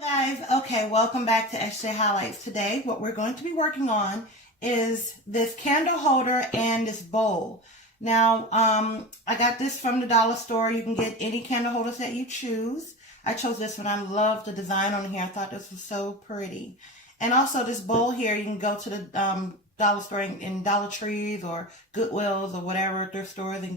Guys, okay, welcome back to SJ Highlights. Today what we're going to be working on is this candle holder and this bowl. Now I got this from the dollar store. You can get any candle holders that you choose. I chose this one. I love the design on here. I thought this was so pretty. And also this bowl here, you can go to the dollar store in Dollar Trees or Goodwills or whatever thrift stores and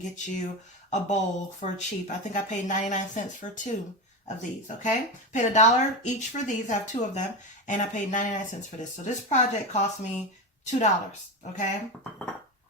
get you a bowl for cheap. I think I paid 99 cents for two of these. Okay, paid $1 each for these. I have two of them, and I paid 99 cents for this. So this project cost me $2. Okay,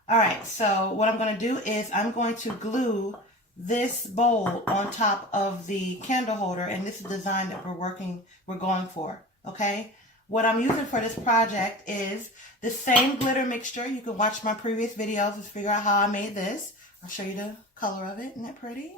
all right, so what I'm going to do is I'm going to glue this bowl on top of the candle holder, and this is the design that we're going for. Okay, what I'm using for this project is the same glitter mixture. You can watch my previous videos to figure out how I made this. I'll show you the color of it. Isn't that pretty?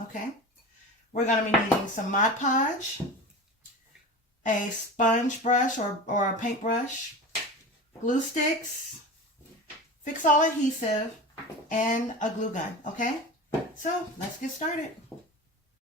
Okay. We're going to be needing some Mod Podge, a sponge brush or a paintbrush, glue sticks, Fix-All adhesive, and a glue gun. Okay, so let's get started.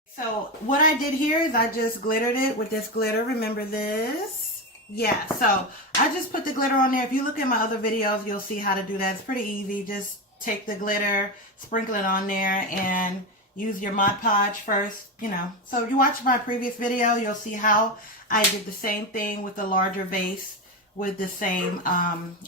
So what I did here is I just glittered it with this glitter. Remember this? Yeah, so I just put the glitter on there. If you look at my other videos, you'll see how to do that. It's pretty easy. Just take the glitter, sprinkle it on there, and use your Mod Podge first, you know. So if you watch my previous video, you'll see how I did the same thing with the larger vase with the same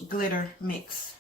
glitter mix.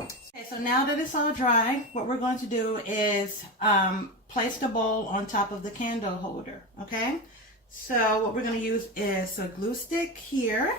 Okay, so now that it's all dry, what we're going to do is place the bowl on top of the candle holder, okay? So what we're going to use is a glue stick here,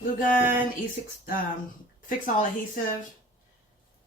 glue gun, E6, Fix-All adhesive.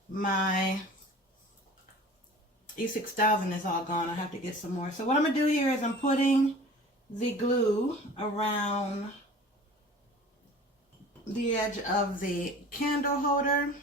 My E6000 is all gone. I have to get some more. So what I'm going to do here is I'm putting the glue around the edge of the candle holder.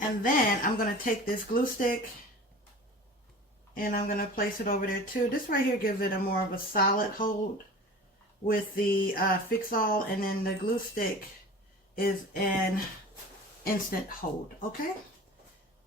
And then I'm going to take this glue stick and I'm going to place it over there too. This right here gives it a more of a solid hold with the Fix-All, and then the glue stick is an instant hold. Okay?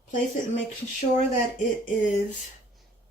Place it and make sure that it is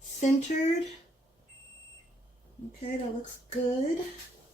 centered. Okay, that looks good.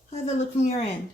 How does that look from your end?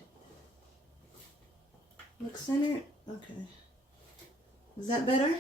Look centered? Okay. Is that better?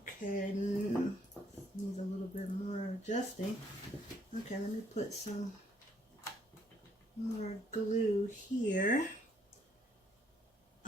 Okay, needs a little bit more adjusting. Okay, let me put some more glue here.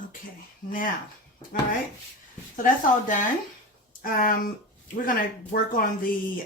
Okay, now, all right. So that's all done. We're going to work on the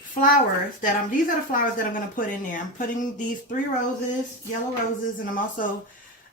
flowers that these are the flowers that I'm going to put in there. I'm putting these 3 roses, yellow roses, and I'm also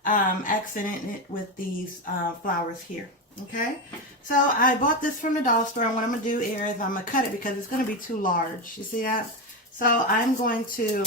accenting it with these flowers here. Okay, so I bought this from the dollar store, and what I'm going to do is I'm going to cut it because it's going to be too large. You see that? So I'm going to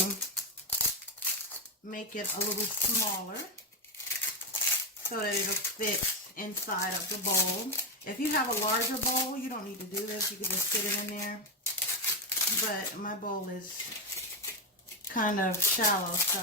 make it a little smaller so that it'll fit inside of the bowl. If you have a larger bowl, you don't need to do this. You can just fit it in there. But my bowl is kind of shallow, so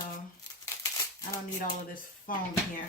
I don't need all of this foam here.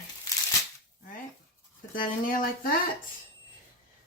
All right, put that in there like that.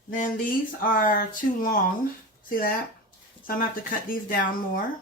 Then these are too long. See that? So I'm gonna have to cut these down more.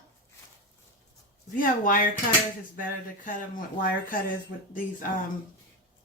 If you have wire cutters, it's better to cut them with wire cutters with these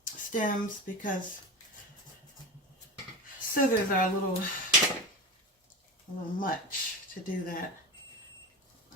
stems, because scissors are a little much to do that.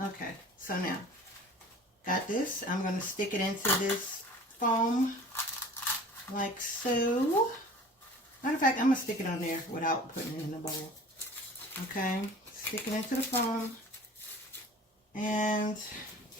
Okay, so now got this. I'm going to stick it into this foam like so. Matter of fact, I'm going to stick it on there without putting it in the bowl. Okay, stick it into the foam, and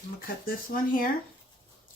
I'm going to cut this one here,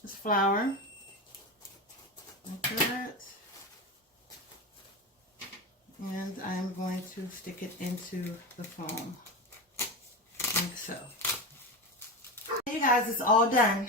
this flower, like that. And I'm going to stick it into the foam, like so. Hey guys, it's all done.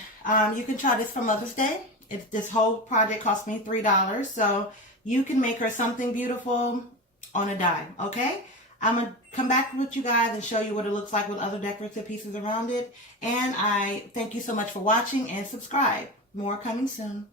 You can try this for Mother's Day. This whole project cost me $3, so you can make her something beautiful on a dime, okay? I'm going to come back with you guys and show you what it looks like with other decorative pieces around it. And I thank you so much for watching, and subscribe. More coming soon.